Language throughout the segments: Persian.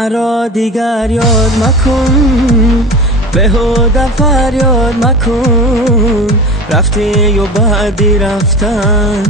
مرا دیگر یاد مکن، بهوده فریاد مکن. رفتی و بعدی رفتن،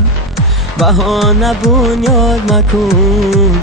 بهانه بنیاد مکن.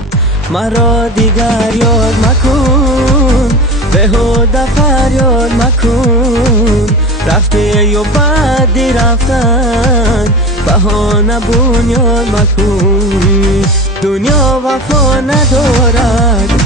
مرا دیگر یاد مکن، بهوده فریاد مکن. رفتی و بعدی رفتن، بهانه بنیاد مکن. دنیا وفا ندارد،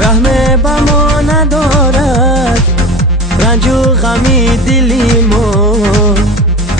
رحم به ما ندارد. رنج و غمی دلی ما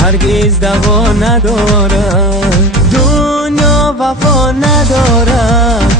هرگز دوا ندارد. دنیا وفا ندارد،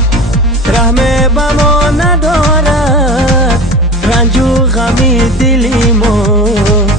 رحم به ما ندارد. رنج و غمی دلی ما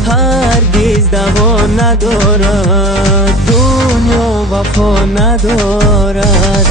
هرگز دوا ندارد. دنیا وفا ندارد.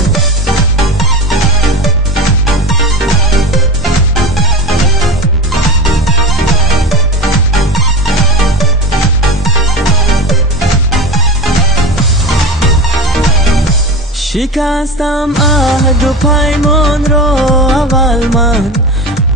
شکستم عهد و پیمان را اول من،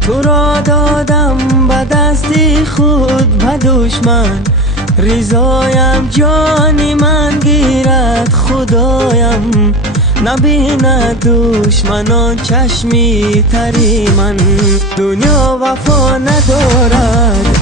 تو را دادم به دستی خود به دشمن. رضایم جانی من گیرد خدایم، نبیند دشمنان چشمی تری من. دنیا وفا ندارد،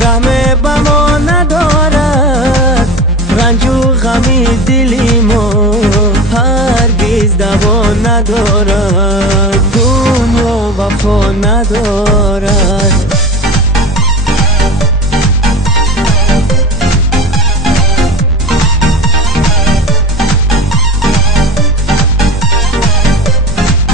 رحم به ما ندارد. رنج و غمی دلی ما هرگز دوا ندارد. دنیا وفا ندارد.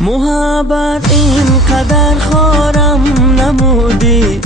محبت اینقدر خارم نمودی،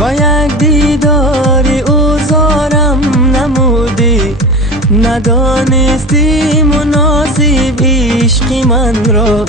با یک دیداری اوزارم نمودی. ندانستی مناسب عشقی من را،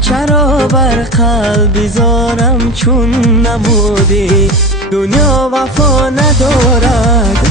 چرا بر قلبی زارم چون نبودی. دنیا وفا ندارد،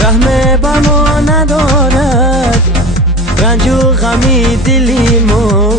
رحم به ما ندارد. رنج و غمی دلی ما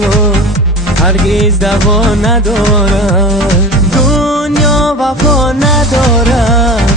هرگز دوا ندارد. دنیا وفا ندارد،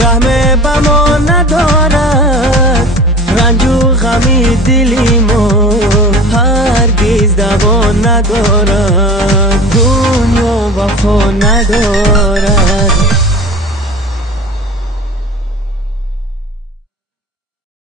رحم به ما ندارد. رنج و غمی دلی ما هرگز دوا ندارد. دنیا وفا ندارد.